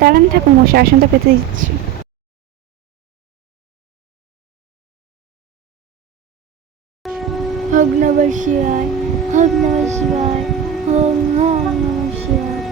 দাঁড়ান থাকুন মশাই, আসনটা পেতে দিচ্ছি। ওম নমঃ শিবায়, ওম নমঃ শিবায়, ওম নমঃ শিবায়,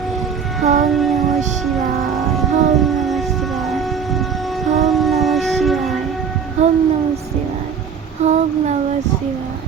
ওম নমঃ শিবায়, ওম নমঃ শিবায়, ওম নমঃ শিবায়, ওম নমঃ শিবায়, ওম নমঃ শিবায়।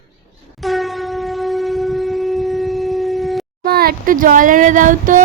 মা একটু জল এনে দাও তো।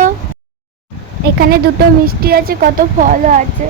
এখানে দুটো মিষ্টি আছে, কত ফলও আছে,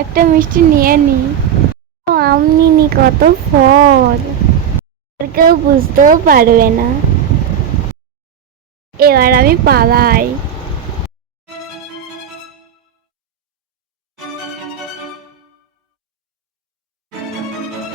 একটা মিষ্টি নিয়ে নি। আমি নি কত ফল, কেউ বুঝতেও পারবে না। এবার আমি পালাই।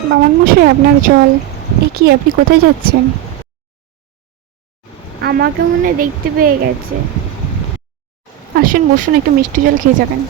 বামন মশাই আপনার জল। এ কি, আপনি কোথায় যাচ্ছেন? আমাকে মনে দেখতে পেয়ে গেছে। আসুন বসুন, একটু মিষ্টি জল খেয়ে যাবেন।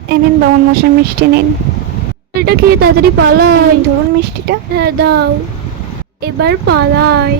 এনেন বামন মশাই, মিষ্টি নিন। এটা খেয়ে তাড়াতাড়ি পালাই। ধরুন মিষ্টিটা। হ্যাঁ দাও, এবার পালাই।